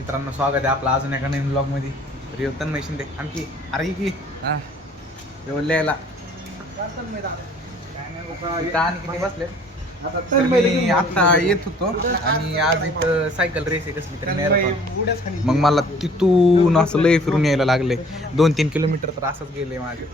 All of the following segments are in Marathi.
मित्रांनो स्वागत आहे आपलं अजून एका नवीन ब्लॉग मध्ये. रिवतन मशीन दे आणखी अरे की लिहायला आणि किती बसले. तर मी आता येत होतो आणि आज इथं सायकल रेस आहे कसली तरी मॅरेथॉन. मग मला तिथून असं लय फिरून यायला लागले 2-3 किलोमीटर तर असंच गेले माझे.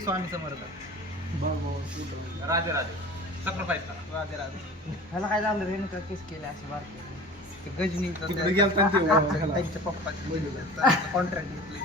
स्वामी समर्थ राधे राधे सक्रफाईस करा राधे राधे. ह्याला काय झालं रे का केस केले असे बारके ते गजनी त्यांच्या पप्पा कॉन्ट्रॅक्ट घेतले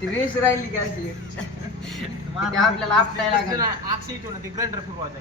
ती रेस राहिली की अशी ते आपल्याला आपटायला लागेल ते ग्राइंडर फिरवायचा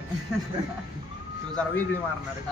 तो जरा वेगळी मारणार आहे.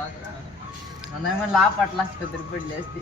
नाही म्हणलं आपटला असतं तरी पडली असते.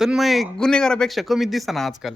तन्मय गुन्हेगारापेक्षा कमी दिसता ना आजकाल.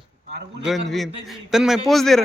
गन विन तन्मय पोच दे रे.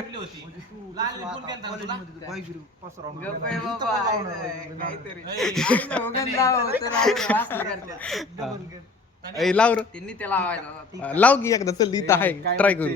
लाव रे त्यांनी त्याला लावायचा लाव की एकदा चल इथं आहे ट्राय करू.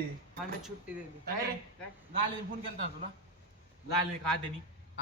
छुट्टी दिली लालीने फोन केलता तुला लाली का आद्यानी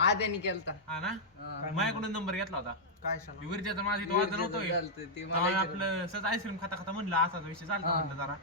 आद्यानी केलता हा ना माझ्याकडून नंबर घेतला होता काय सांग विरच्याचा माझा इथं वाजता नव्हतं तेव्हा आपलं सहज आईस्क्रीम खाता खाता म्हणलं असाच विषय चालता म्हणलं जरा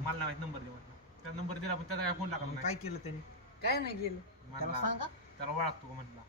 मला नाही माहित नंबर दे म्हटलं त्या नंबर दिला पण त्याचा काय फोन लागला नाही. काय केलं त्यांनी काय नाही केलं त्याला सांगा त्याला ओळखतो का म्हटलं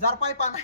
जार पाय पाना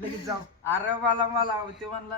लगेच जाऊ. अरे मला ते म्हणलं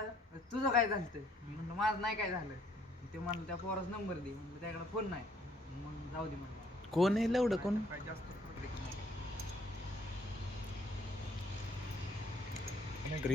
तुझं काय झालं म्हणलं माझं नाही काय झालं ते म्हणलं त्या पोराच नंबर दे म्हणलं त्याकडे फोन नाही मग जाऊ दे म्हणलं कोण आहे लवड कोण.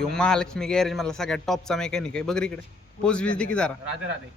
महालक्ष्मी गॅरेज मला सगळ्यात टॉपचा मेकॅनिक आहे बघ इकडे. पोच वीज दे की जरा. राधे राधे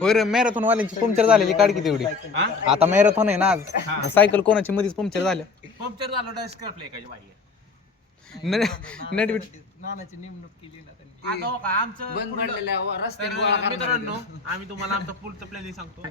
होय रे मॅरेथॉन वाल्यांची पंक्चर झालेली काढ की तेवढी. आता मॅरेथॉन आहे ना आज सायकल कोणाची मध्येच पंक्चर झाल्या. पंक्चर झालं डायरेक्ट स्क्रॅप एकाची बाई नडबीट नानाची नेमणूक केली ना त्यांनी आता हो का आमचं बंद पुढलं- पडलेल्या तर रस्त्यात गोळा करणार मित्रांनो आम्ही तुम्हाला आमचं पुढचं प्लॅनिंग सांगतो.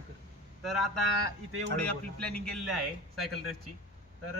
तर आता इथे एवढी आपली प्लॅनिंग केलेली आहे सायकल रेसची. तर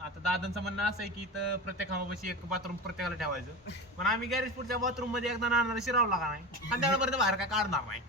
आता दादांचं म्हणणं असं आहे की इथं प्रत्येक खांबापाशी एक बाथरूम प्रत्येकाला ठेवायचं. पण आम्ही गॅरेज पुढच्या बाथरूम मध्ये एकदा नाणार शिरावला का नाही संध्याकाळपर्यंत बाहेर काय काढणार नाही.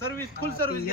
सर्व्हिस फुल सर्व्हिस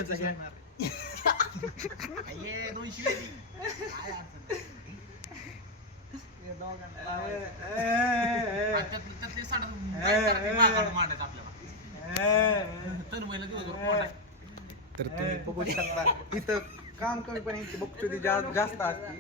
तर तुम्ही बघू शकता इथं काम कमी पण यांची बघतो जास्त असते.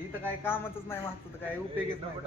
इथं काय कामच नाही मागतं काय उपयोगच नाही.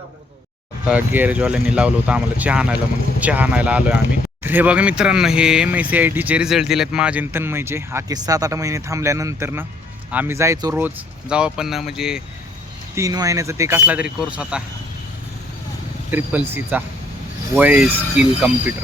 आता गॅरेजवाल्यांनी लावलं होतं आम्हाला चहा आणायला म्हणून चहा आणायला आलोय आम्ही. तर हे बघा मित्रांनो हे MSCIT चे रिझल्ट दिलेत माझे आणि तन्मयचे. आखे 7-8 महिने थांबल्यानंतर ना आम्ही जायचो रोज जाऊ पण म्हणजे 3 महिन्याचा ते कसला तरी कोर्स होता CCC वॉइस स्किल कम्प्युटर.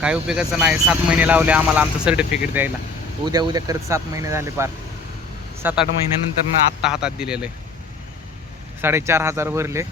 काय उपयोगाचं नाही. 7 महिने लावले आम्हाला आमचं सर्टिफिकेट द्यायला. उद्या करत 7 महिने झाले पार. 7-8 महिन्यानंतर ना आत्ता हातात दिलेलं आहे. 4,500 भरले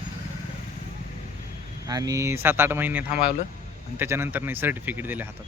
आणि 7-8 महिने थांबवलं आणि त्याच्यानंतर नाही सर्टिफिकेट दिले हातात.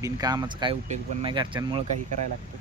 बिनकामाचं काय उपयोग पण नाही. घरच्यांमुळं काही करायला लागतं.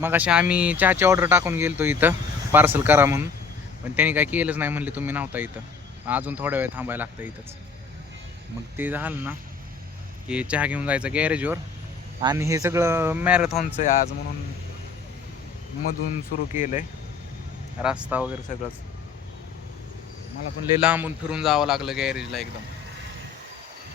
मग अशा आम्ही चहाची ऑर्डर टाकून गेलतो इथं पार्सल करा म्हणून पण त्यांनी काय केलंच नाही. म्हणले तुम्ही नव्हता इथं अजून थोड्या वेळ थांबायला लागतं इथंच. मग ते झालं ना हे चहा घेऊन जायचं गॅरेजवर आणि हे सगळं मॅरेथॉनचं आहे आज म्हणून मधून सुरू केलं आहे रस्ता वगैरे सगळंच. मला पण लय लांबून फिरून जावं लागलं गॅरेजला एकदम.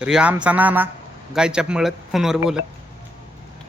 तर आमचा नाना गायच्या मळत फोनवर बोलत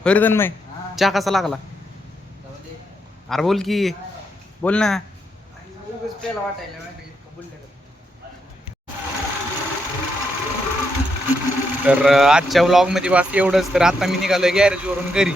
होय रे तन्मय चहा कसा लागला. अरे बोल की बोल ना. तर आजच्या व्लॉगमध्ये बस एवढंच. तर आता मी निघालोय गॅरेजवरून घरी.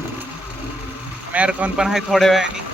मॅरेथॉन पण आहे थोड्या वेळाने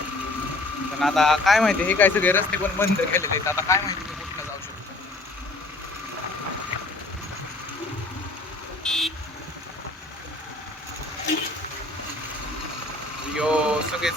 पण आता काय माहिती हे काय सगळे रस्ते पण बंद केलेले आहेत. आता काय माहिती मी कुठं जाऊ शकतो.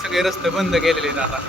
सगळे रस्ते बंद केलेले आहेत आता.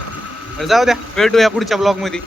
तर जाऊ द्या भेटूया पुढच्या ब्लॉगमध्ये.